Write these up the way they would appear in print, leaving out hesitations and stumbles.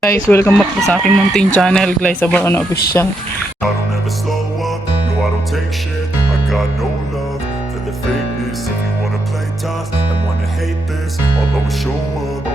Guys, welcome back po sa aking munting channel, Glyza Barona Official. I don't ever slow up, no I don't take shit. I got no love for the fakeness. If you wanna play tough and wanna hate this, I'll always show up.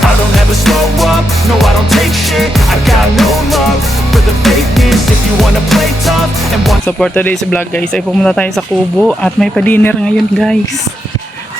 I don't ever slow up, no I don't take shit. I got no love for the fakeness. If you wanna play tough and want. So for today's vlog guys, ay pumunta tayo sa Kubo at may pa-dinner ngayon guys.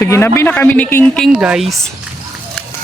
So ginabi na kami ni King King guys.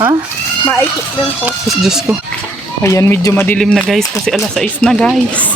Ha? Maikot lang po. Diyos ko. Ayan, medyo madilim na guys kasi alas 6 na guys.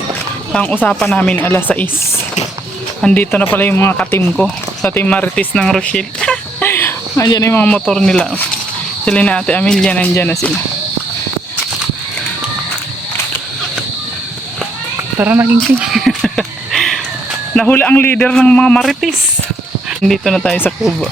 Ang usapan namin alas 6. Andito na pala yung mga katim ko. Sa Team Marites ng Rochelle. Andyan yung mga motor nila. Sila na Ate Amelia, nandyan na sila. Tara na King King. Nahuli ang leader ng mga Marites. Andito na tayo sa Kubo.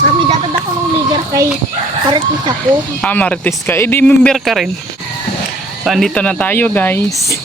Mami, dapat ako ng leader kay Marites ako. Ah, Marites ka. Eh, di member ka rin. So, andito na tayo, guys.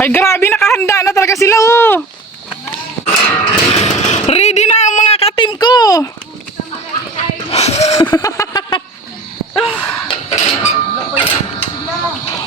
Ay, grabe, nakahanda na talaga sila, oh. Ready na ang mga katim ko.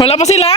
Wala pa sila?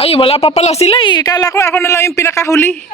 Ay, wala pa pala sila, eh. Kala ko ako na lang yung pinakahuli.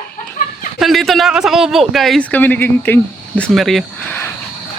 Nandito na ako sa Kubo, guys. Kami ni King King. Dusmerio.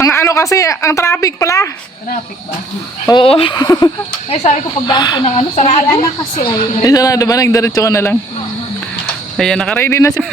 Ang ano kasi, ang traffic pala. Traffic ba? Oo. Kaya sabi ko pagdaan ko ng ano, sarado. Sarado na kasi ay. Ay, sarado ba? Nagdiretso ka na lang. Ayan, naka-ready na siya.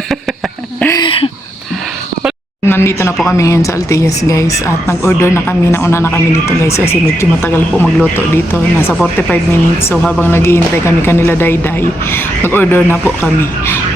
Nandito na po kami ngayon sa Altias guys. At nag-order na kami, nauna na kami dito guys. Kasi medyo matagal po magluto dito. Nasa 45 minutes. So habang naghihintay kami kanila Dayday, nag-order na po kami.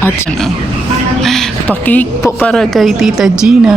At ano, pakik po para kay Tita Gina.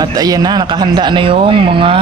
At ayan na, nakahanda na yung mga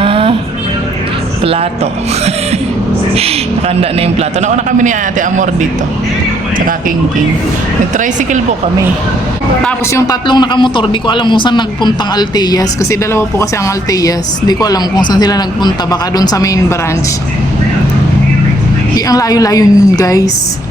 plato. Nakahanda na yung plato. Nauna kami ni Ate Amor dito. Saka King King. Nag-tricycle po kami. Tapos yung tatlong nakamotor, di ko alam kung saan nagpuntang Altias. Kasi dalawa po kasi ang Altias. Di ko alam kung saan sila nagpunta. Baka doon sa main branch. Ang layo-layo yun guys.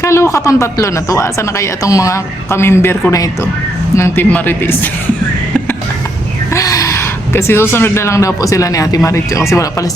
Kalo ka tong tatlo na to. Asa na kaya itong mga kamimber ko na ito ng Team Marites. Kasi susunod na lang daw po sila ni Ate Maricho kasi wala pa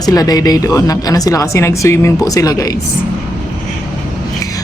sila Dayday doon. Ano sila kasi nag-swimming po sila guys.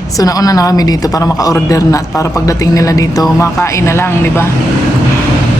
So nauna na kami dito para maka-order na at para pagdating nila dito makain na lang, di ba?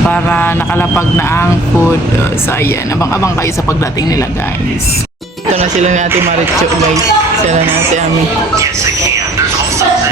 Para nakalapag na ang food. So ayan, abang-abang kayo sa pagdating nila guys. Ito na sila ni Ate Maricho guys. Sila ni Ate Ami.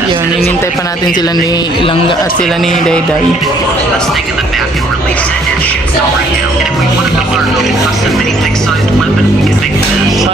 Yun, inintay pa natin sila ni Langga at sila ni Dayday. Let's take in the back and release it and shoot overhand. And if we wanted to learn a custom mini-fix-sized weapon, we can make this.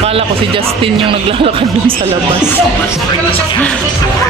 Kala ko si Justin yung naglalakad dun sa labas.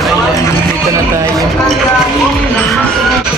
Ayan, dito na tayo.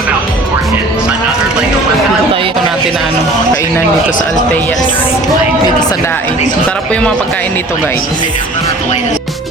About 4 hits. Another Lego weapon. Dito tayo natin na ano, kainan dito sa Altias. Dito sa Dae. Sarap po yung mga pagkain dito guys.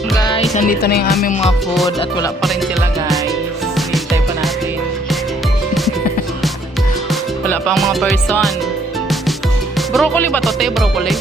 Guys, nandito na yung aming mga food at wala pa rin sila guys. Hintay pa natin. Wala pa ang mga person. Broccoli ba to, te? Broccoli?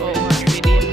Oo nga, pwede yun.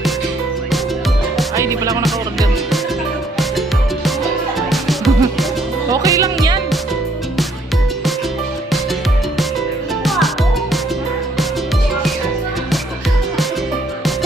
Ay, di pala ako naka-order. Okay lang yan.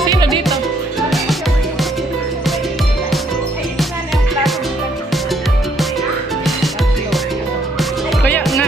Sino dito? Kaya nga.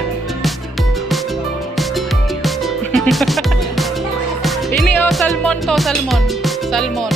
Ini oh, salmon to, salmon. Salmon.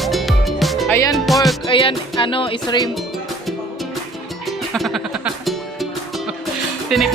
Ayan, pork. Ayan, ano, shrimp. Tinik.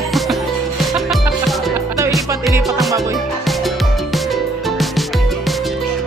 Ito, ilipat ang baboy.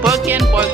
Pork yan, pork.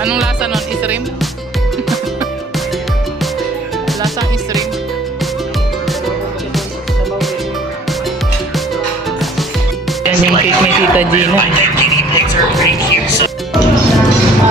Anong lasa nun? Shrimp? Lasang shrimp. Yan yung cake ni Tita Gina.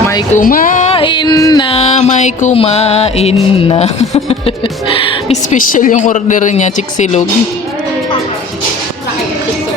May kumain na, may kumain na. Special yung order niya, chiksilog.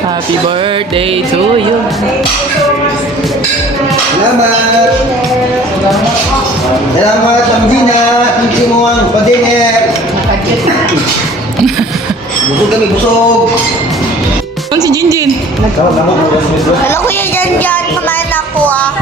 Happy birthday to you. Salamat! Salamat, Tambina. Pinsi mo ang padiner. Busog kami, busog. Ano si Jinjin? Alam ko yan dyan, kumain ako ah.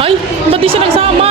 Ay, ba't di siya nagsama?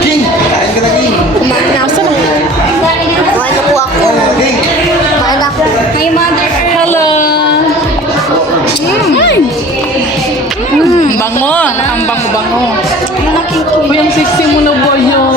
King, kain ka na, King. Kumain na ako. Kumain na po ako. King. Kumain na ako. Hi, mother. Hello! Bango! Ang bango-bango. Uy, ang sexy mo na boy yung...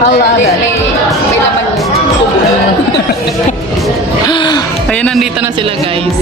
Ala, May laman mo. Ayan, nandito na sila guys.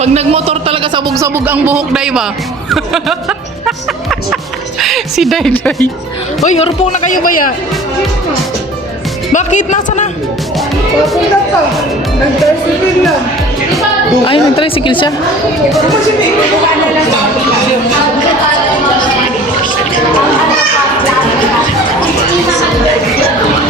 Pag nagmotor talaga sabog-sabog ang buhok, Day ba? Si Day. Uy, urpong na kayo ba ya? Bakit? Nasa na? Papunta pa. Nag-tricycle lang. Ay, nag-tricycle siya.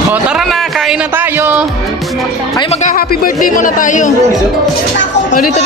O, tara na, kain na tayo. Ay, mag-happy birthday muna tayo. O, dito.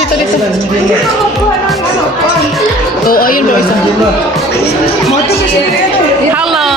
O, ayun po isa. Hello!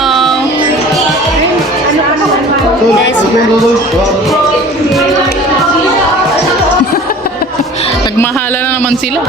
Nagmahala na naman sila.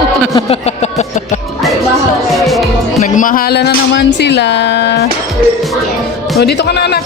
Nagmahala na naman sila. O, dito ka na, anak.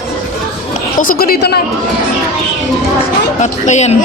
Usog ko dito na. At ayan.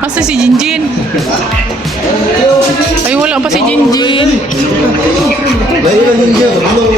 Asa si Jinjin? Ay, wala pa si Jinjin.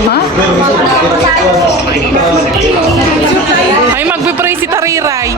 Ha? Ay, magpipray si Tariray.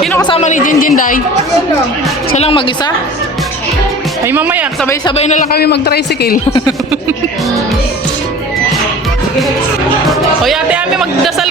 Sino kasama ni Jinjin, Day? Siya lang mag-isa? Ay, mamaya, sabay-sabay na lang kami mag-tricycle. Hoy, ate Ami, magdasal.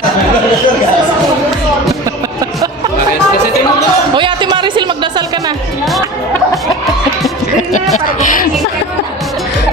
Hoy, ate Maricel, magdasal ka na.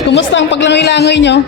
Kumusta ang paglangoy-langoy nyo?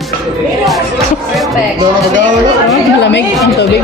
Malamig ang tubig.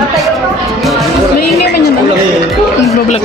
Maingay man yun. Nagbablog.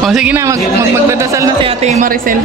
O, sige na, magdadasal na si ate Maricel.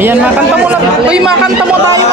Ayan, makanta mo na. Uy, makanta mo tayo.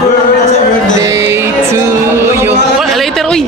Birthday to you. Oh, later, uy.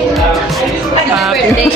Happy.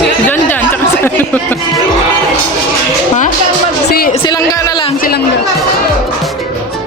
Si Jan, tsaka si... Ha? Si Langga na lang, si Langga.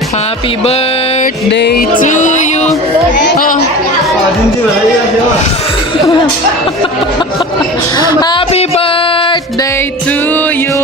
Happy birthday to you. Oh. Happy birthday to you.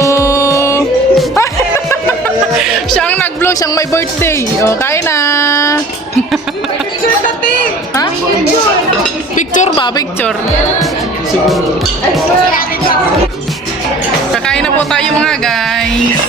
Siyang nag-vlog, siyang may birthday. O, kain na. Ha? Picture ba? Picture. Kakain na po tayo mga guys.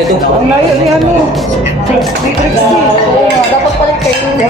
Ang layo ni ano. May tricks din. Dapat pala kayo.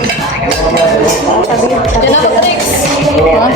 Yan ako tricks. Ha?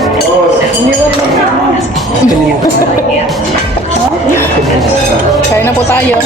Kain na po tayo.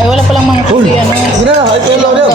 Ay, wala palang mga kasi ano. Gina na, ito yung laudio.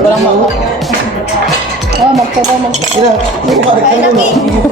Walang mga. Ah, magkaba. Gina, may kumarik ka na.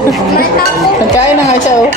Kumain na ako. Nagkain na nga siya, oh.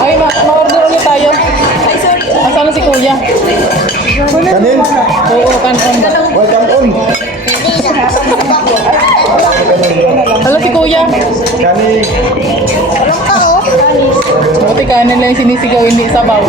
Ay, ma-order ulit tayo. Asan na si Kuya? Kanin, Oo, kanon. welcome on. Hala si Kuya. Kanin. Walang ka oh. Buti kanin lang yung sinisigaw, hindi sabaw.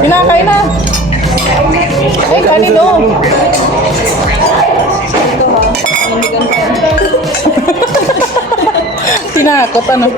Pinakain na. Ay, kanin, oh. Tinakot, ano?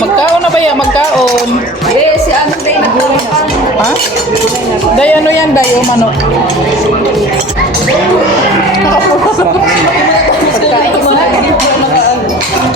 Magkaon na ba yan? Magkaon. Si ano day nagkawakan. Ha? Day, ano yan? Day, o manok?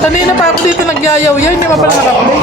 Kanina pa ako dito nagyayaw yan. Hindi pa pala nakaplay.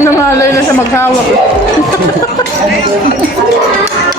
Nangalay na siya maghawak.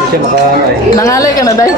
Kasi makakay. Nangalay ka na, Day?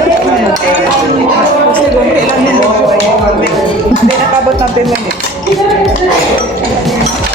Hindi nakabot ng 10 minutes.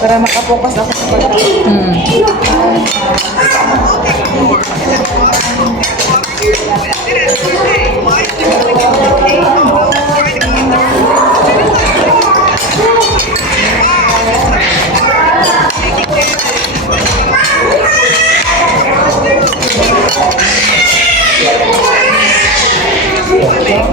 Para makapokus ako sa pagkain.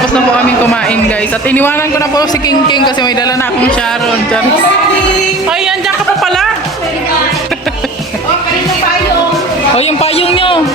Tapos na po kami kumain, guys. At iniwanan ko na po si King King kasi may dala na akong Sharon. Charis. Ay, andyan ka pa pala. Oh, yung payong nyo.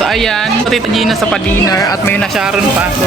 So, ayan. Tita Gina sa pa-dinner at may na Sharon pa. So,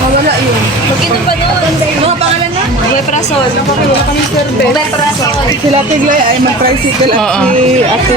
Mawala yun. Magkita pa doon. Mga pangalan na? Omeprazole. Wala kami service. Omeprazole. Sila Tigay ay mag-tricycle at Oo. si Ate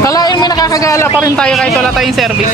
kalain mo nakakagala pa rin tayo kahit wala tayong service.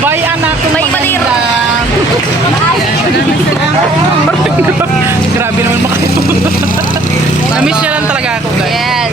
Bye, anak. May manira. Grabe naman makayo. Namiss niya lang talaga ako, guys. Yes.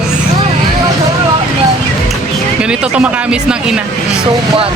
Ganito to makamis ng ina. So what?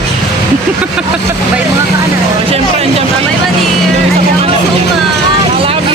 May mga kaanan. Siyempre, andyan pa. Bye, Manir. I love you so much. I love you.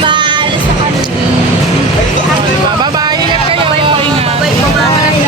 Bye-bye. Ingat kayo. Ingat. Bye, mga kaanan.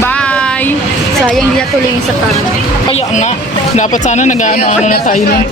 Bye. Sayang di natuloy yung sa tanong. Kaya nga. Dapat sana nag-ano-ano na tayo nun.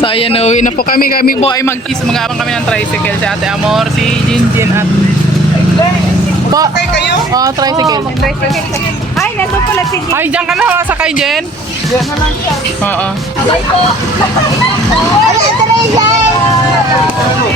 So ayan, uwi na po kami. Kami po ay mag-kiss. Mag-aabang kami ng tricycle. Si Ate Amor, si Jinjin at... Po. Oo, tricycle. Ay, nandun pala si Ay, diyan ka na. Sakay, Jen. Diyan na lang siya. Oo. Bye po.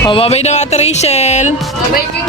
Oh, bye-bye daw, Ate Rachel. Bye, King.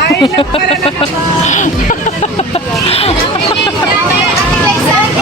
Ay, nagpara na naman.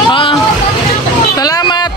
Ah, salamat.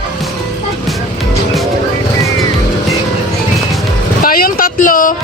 Tayong tatlo.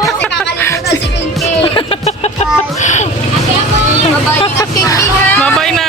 Kasi kakalimutan si King King. Bye-bye na King King ha. Bye-bye na.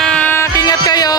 Ingat kayo.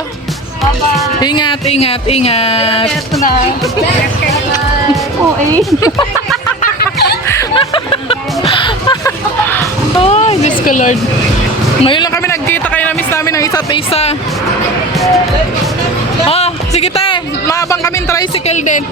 Bye-bye. Ingat, ingat, ingat. Ito na. Oo eh. Ay, Diyos ko Lord. Ngayon lang kami nagkita kayo, na-miss namin ng isa't isa. Oh, sige tayo. Maabang kaming tricycle din.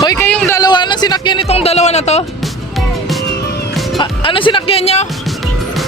Hoy, kayong dalawa, anong sinakyan itong dalawa na to? Anong sinakyan nyo?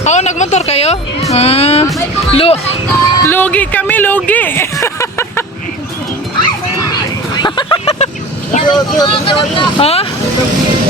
Oo, nagmotor kayo? Ah, lugi kami, lugi. Ha?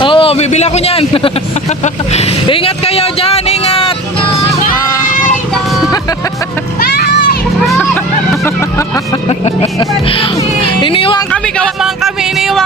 Oo, bibila ko niyan. Ingat kayo dyan, ingat. Iniwan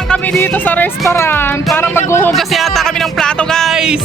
kami dito sa restaurant para maghuhugas yata kami ng plato, guys.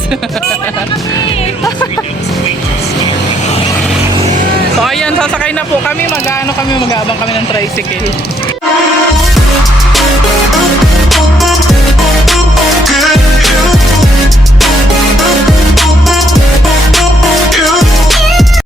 So ayan, sasakay na po kami, mag-aabang kami ng tricycle.